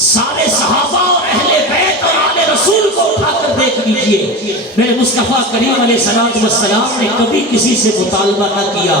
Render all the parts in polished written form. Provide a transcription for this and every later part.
سارے صحابہ اور اہل بیت اور آل رسول کو اٹھا کر دیکھ لیجئے، میرے مصطفیٰ کریم علیہ السلام نے کبھی کسی سے مطالبہ نہ کیا،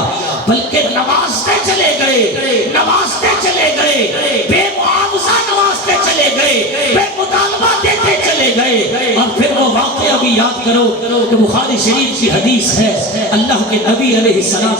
بلکہ نوازتے چلے گئے، نوازتے چلے گئے، بے معاوضہ نوازتے چلے گئے، بے مطالبہ دیتے چلے گئے۔ اور پھر وہ واقعہ بھی یاد کرو کہ بخاری شریف کی حدیث ہے، اللہ کے نبی علیہ السلام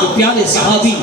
کے پیارے صحابی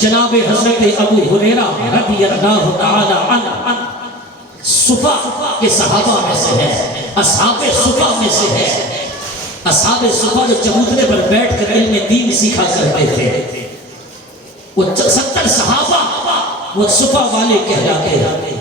جناب حضرت ابو ہریرہ رضی اللہ تعالی عنہ صفا کے صحابہ میں سے ہے، اصحاب صفا میں سے ہے۔ اصحاب صفا جو چبوترے پر بیٹھ کر علم دین سیکھا کرتے تھے، وہ 70 صحابہ وہ صفا والے کہلاتے ہیں۔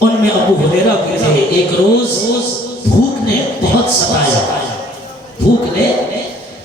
ان میں ابو ہریرہ بھی تھے۔ ایک روز بھوک نے بہت ستایا، بھوک نے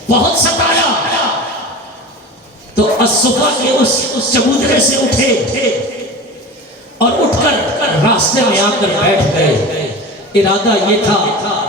بہت ستایا، تو الصفا کے اس چبوترے سے اٹھے اور اٹھ کر راستے میں آ کر بیٹھ گئے۔ ارادہ یہ تھا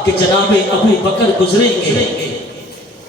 کہ جناب ابو بکر گزریں گے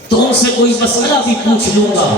تو ان سے کوئی مسئلہ بھی پوچھ لوں گا،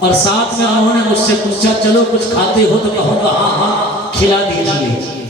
اور ساتھ میں انہوں نے مجھ سے پوچھا چلو کچھ کھاتے ہو تو کہوں گا ہاں ہاں کھلا دیجیے۔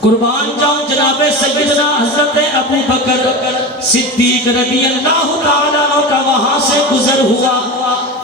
قربان جاؤں جناب سیدنا حضرت ابو بکر صدیق رضی اللہ تعالیٰ عنہ کا وہاں سے گزر ہوا۔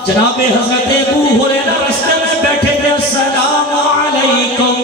جناب حضرت ابو ہریرہ راستے میں بیٹھے تھے، السلام علیکم،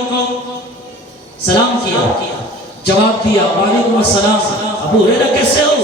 سلام کیا، جواب دیا وعلیکم السلام۔ ابو ہریرہ کیسے ہو؟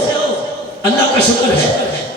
اللہ کا شکر ہے،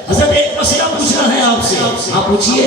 حضرت ایک مسئلہ پوچھنا ہے آپ سے۔ ہاں پوچھئے۔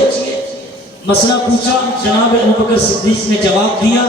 مسئلہ پوچھا، جناب ابو بکر صدیق نے جواب دیا،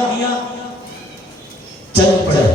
چل پڑے۔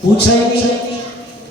پوچھا ہی نہیں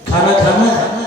کھانا کھانا ہے؟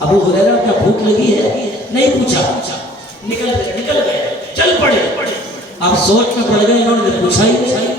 ابو ہریرہ کیا بھوک لگی ہے؟ نہیں پوچھا، نکل گئے، چل پڑے۔ آپ سوچ میں پڑ گئے، انہوں نے پوچھا ہی نہیں،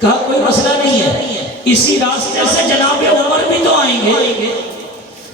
کہا کوئی مسئلہ نہیں ہے، اسی راستے سے جناب عمر بھی تو آئیں گے،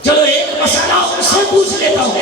چلو ایک مسئلہ ان سے پوچھ لیتا ہوں،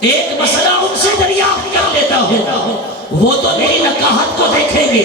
ایک مسئلہ ان سے دریافت کر لیتا ہوں، وہ تو میری نکاحت کو دیکھیں گے،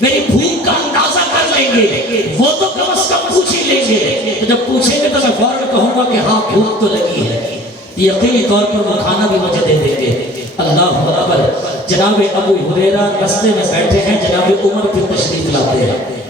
میری بھوک کا اندازہ کر لیں گے، وہ تو کم از کم پوچھ ہی لیں گے، تو جب پوچھیں گے تو میں فوراً کہوں گا کہ ہاں بھوک تو لگی ہے، یقینی طور پر وہ کھانا بھی مجھے دے دیں گے۔ اللہ اکبر۔ جناب ابو ہریرہ راستے میں بیٹھے ہیں، جناب عمر پھر تشریف لاتے ہیں،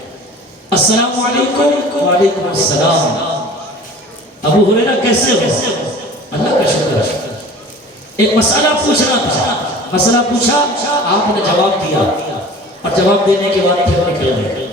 السلام علیکم، وعلیکم السلام۔ ابو ہریرہ کیسے ہو؟ اللہ کا شکر ہے، ایک مسئلہ پوچھنا تھا، مسئلہ پوچھا، آپ نے جواب دیا، اور جواب دینے کے بعد پھر نکل گئے،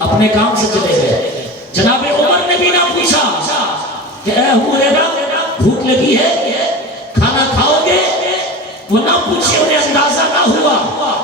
اپنے کام سے چلے گئے۔ جناب عمر نے بھی نہ پوچھا کہ اے ابو ہریرہ بھوک لگی ہے، کھانا کھاؤ گے؟ وہ نہ پوچھے، انہیں اندازہ نہ ہوا،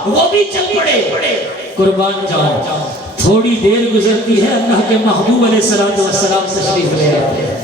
وہ بھی چل پڑے۔ قربان جاؤں، تھوڑی دیر گزرتی ہے، اللہ کے محبوب علیہ السلام تشریف لے آتے ہیں،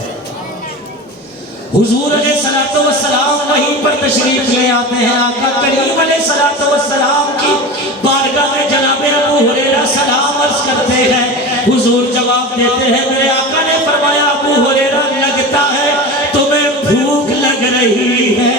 حضور علیہ السلام وہیں پر تشریف لے آتے ہیں۔ آقا کریم علیہ السلام کی بارگاہ میں جناب ابو ہریرہ سلام عرض کرتے ہیں، حضور جواب دیتے ہیں، میرے آقا نے فرمایا ابو ہریرہ لگتا ہے تمہیں بھوک لگ رہی ہے۔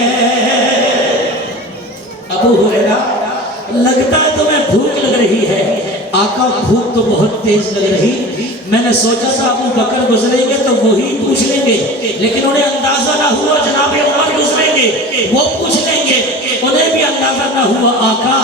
ابو ہریرہ لگتا ہے تمہیں بھوک لگ رہی ہے۔ آقا بھوک تو بہت تیز لگ رہی، میں نے سوچا تھا ابو بکر گزریں گے تو وہی پوچھ لیں گے، لیکن انہیں اندازہ نہ ہوا جناب عمر گزریں گے وہ پوچھ لیں گے، انہیں بھی اندازہ نہ ہوا آقا،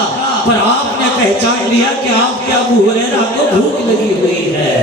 پر آپ نے پہچان لیا کہ آپ کے ابو ہریرہ کو بھوک لگی ہوئی ہے۔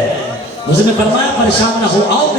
اس نے فرمایا پریشان نہ ہو، آؤ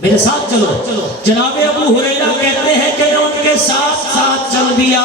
میرے ساتھ چلو۔ جناب ابو ہریرہ کہتے ہیں کہ ان کے ساتھ چل دیا۔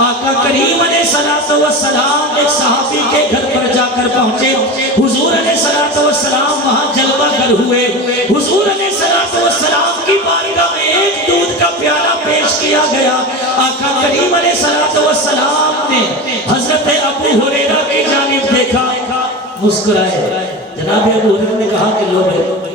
آقا کریم علیہ السلام ایک صحابی کے گھر پر جا کر پہنچے، حضور علیہ السلام وہاں جلوہ گر ہوئے، حضور علیہ السلام کی بارگاہ میں ایک دودھ کا پیالہ پیش کیا گیا۔ آقا کریم علیہ السلام نے حضرت ابو ہریرہ کی جانب دیکھا، مسکرائے۔ جناب ابو ہریرہ نے کہا کہ لو بھائی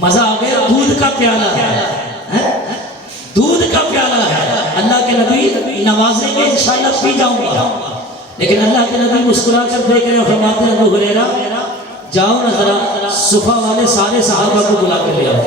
مزہ آ گیا، دودھ کا پیالہ ہے، دودھ کا پیالہ ہے، اللہ کے نبی نوازیں گے انشاءاللہ پی جاؤں گا، لیکن اللہ کے نبی مسکرا کر دیکھ رہے اور فرماتے ہیں ابو ہریرہ جاؤ نا ذرا صفا والے سارے صحابہ کو بلا کے لے آؤ۔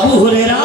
ابو ہریرہ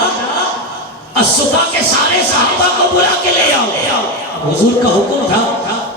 صفا کے سارے صحابہ کو بلا کے لے آؤ۔ حضور کا حکم تھا،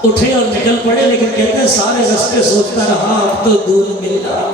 اٹھے اور نکل پڑے، لیکن کہتے ہیں سارے راستے سوچتا رہا اب تو دودھ مل گیا،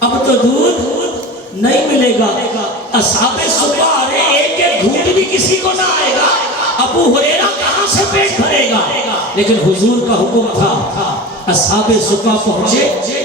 اب تو دودھ نہیں ملے گا۔ اصحاب صفا آ رہے، ایک ایک گھونٹ بھی کسی کو نہ آئے گا، ابو ہریرہ کہاں سے پیٹ بھرے گا؟ لیکن حضور کا حکم تھا، اصحاب صفہ پہنچے،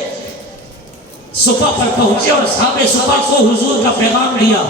صفہ پر پہنچے اور اصحاب صفہ کو حضور کا پیغام دیا،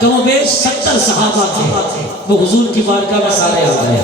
کم و بیش 70 صحابہ تھے، وہ حضور کی بارگاہ میں سارے آ گئے۔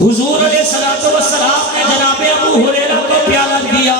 حضور علیہ السلام نے جناب ابو ہریرہ کو پیالہ دیا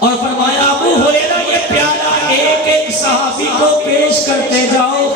اور فرمایا ابو ہریرہ یہ پیالہ ایک ایک صحابی کو پیش کرتے جاؤ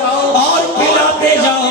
اور پلاتے جاؤ۔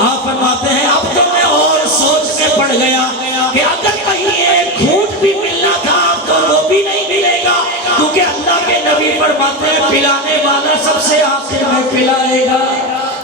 آپ فرماتے ہیں اب تو میں اور سوچ میں پڑ گیا کہ اگر کہیں ایک گھونٹ بھی ملنا تھا تو وہ بھی نہیں ملے گا، کیونکہ اللہ کے نبی فرماتے ہیں پلانے والا سب سے آخر میں پلائے گا،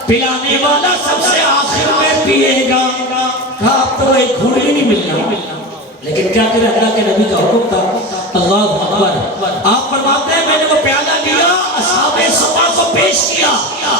پلانے والا سب سے آخر میں پیے گا۔ کہا اب تو ایک گھونٹ بھی نہیں ملنا، لیکن کیا کرے اللہ کے نبی کا حکم تھا۔ اللہ اکبر۔ آپ فرماتے ہیں میں نے وہ پیالہ لیا، اصحاب صفہ کو پیش کیا،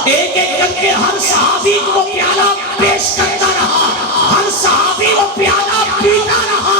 ایک ایک کر کے ہر صحابی کو پیالہ پیش کرتا رہا، ہر صحابی وہ پیالہ پیتا رہا،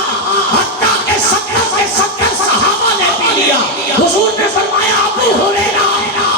حتیٰ کہ 70 صحابہ نے پی لیا۔ حضور نے فرمایا ابو ہریرہ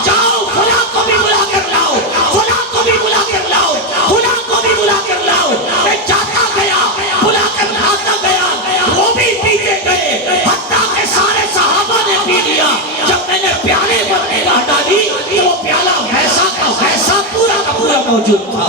جاؤ فلاں کو بھی بلا کر لاؤ، فلاں کو بھی بلا کر لاؤ، فلاں کو بھی بلا کر لاؤ۔ میں جاتا گیا، بلا کر لاتا گیا، وہ بھی پیتے گئے، حتیٰ کہ سارے صحابہ نے پی لیا۔ جب میں نے پیالے پر نگاہ ڈالی تو وہ پیالہ ویسا کا ویسا پورا کا پورا موجود تھا،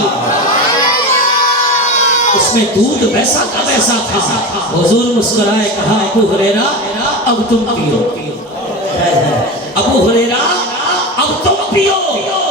اس میں دودھ ویسا کا ویسا تھا۔ حضور مسکرائے کہا ابو ہریرہ اب تم پیو، ابو ہریرہ اب تم پیو۔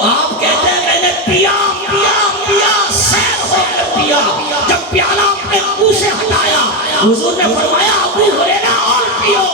آپ کہتے ہیں میں نے پیا پیا پیا، سیر ہو کر پیا۔ جب پیالہ اپنے منہ سے ہٹایا حضور نے فرمایا ابو ہریرہ اور پیو،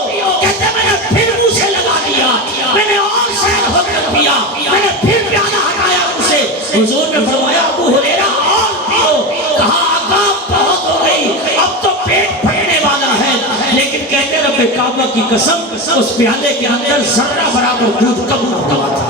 کہتے ہیں میں نے پھر منہ سے لگا لیا، میں نے اور سیر ہو کر پیا، میں نے پھر پیالہ ہٹایا منہ سے۔ حضور نے فرمایا ابو ہریرہ اور پیو۔ کہا آقا بہت ہو گئی، اب تو پیٹ پھٹنے والا ہے، لیکن کہتے رب کعبہ کی قسم اس پیالے کے اندر ذرہ برابر دودھ کم نہ ہوا تھا۔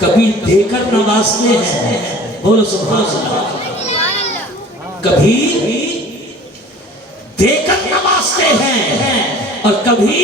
کبھی دے کر نوازتے ہیں، بولو سبحان اللہ، کبھی دے کر نوازتے ہیں اور کبھی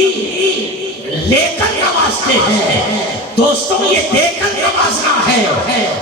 لے کر نوازتے ہیں۔ دوستوں یہ دے کر نوازنا ہے،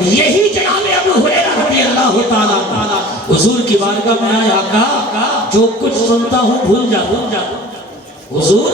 یہی جناب ابو ہریرہ رضی اللہ تعالیٰ حضور کی بارگاہ میں آیا، آقا جو کچھ سنتا ہوں بھول جاتا ہوں، حضور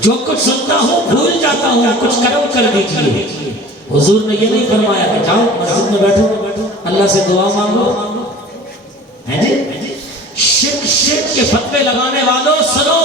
جو کچھ سنتا ہوں بھول جاتا ہوں، کچھ کرم کر دیجئے۔ حضور نے یہ نہیں فرمایا کہ جاؤ مسجد میں بیٹھو اللہ سے دعا مانگو، ہے جی شرک کے فتوے لگانے والوں سنو،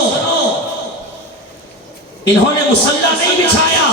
انہوں نے مصلی نہیں بچھایا،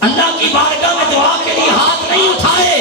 اللہ کی بارگاہ میں دعا کے لیے ہاتھ نہیں اٹھائے،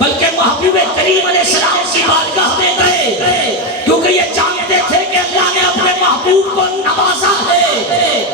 بلکہ محبوب کریم علیہ السلام کی بارگاہ میں گئے، کیونکہ یہ جانتے تھے کہ اللہ نے اپنے محبوب کو نوازا ہے،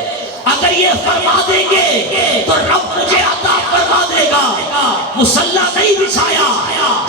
اگر یہ فرما دیں گے تو رب مجھے عطا فرما دے گا۔ مصلی نہیں بچھایا،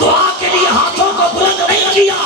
دعا کے لیے ہاتھوں کو بلند نہیں کیا،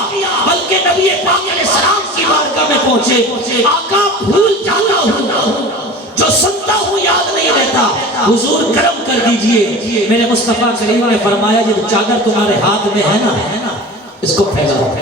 بلکہ نبی پاک علیہ السلام کی بارگاہ میں پہنچے۔ آقا بھول جاتا ہوں، جو سنتا ہوں یاد نہیں رہتا، حضور کرم کر دیجئے۔ میرے مصطفیٰ کریم نے فرمایا جب چادر تمہارے ہاتھ میں ہے نا اس کو پھیلا دو،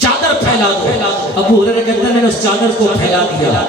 چادر پھیلا دو۔ ابو ہریرہ کہتے ہیں میں نے اس چادر کو پھیلا دیا۔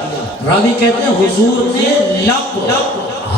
راوی کہتے ہیں حضور نے لب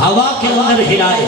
ہوا کے اندر ہلائے،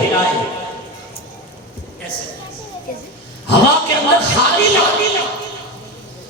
ہوا کے اندر خالی لب،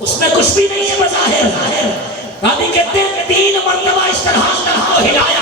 اس میں کچھ بھی نہیں ہے بظاہر۔ راوی کہتے ہیں 3 مرتبہ اس طرح لب کو ہلایا،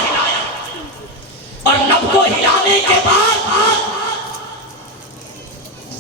اور لب کو ہلانے کے بعد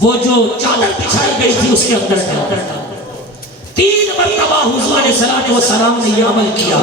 وہ جو چادر بچھائی گئی تھی اس کے اندر 3 مرتبہ حضور علیہ السلام نے یہ عمل کیا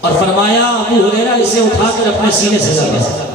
اور فرمایا ابو ہریرہ اسے اٹھا کر اپنے سینے سے لگا۔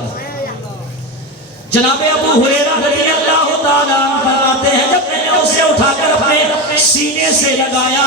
جناب ابو ہریرہ رضی اللہ تعالیٰ فرماتے ہیں جب میں نے اسے اٹھا کر اپنے سینے سے لگایا،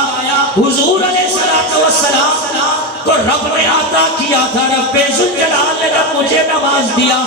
حضور علیہ السلام کو رب نے عطا کیا تھا، رب ذوالجلال نے رب مجھے نواز دیا۔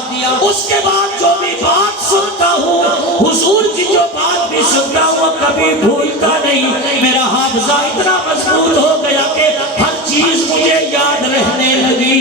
اس کے بعد جو بھی بات سنتا ہوں، حضور کی جو بات بھی سنتا ہوں، کبھی بھولتا نہیں۔ میرا حافظہ اتنا مضبوط ہو گیا کہ ہر چیز مجھے یاد رہنے لگی۔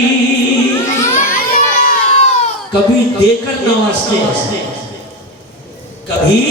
کبھی دے کر نوازتے ہیں، کبھی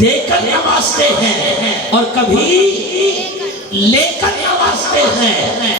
دے کر نوازتے ہیں اور کبھی لے کر نوازتے ہیں۔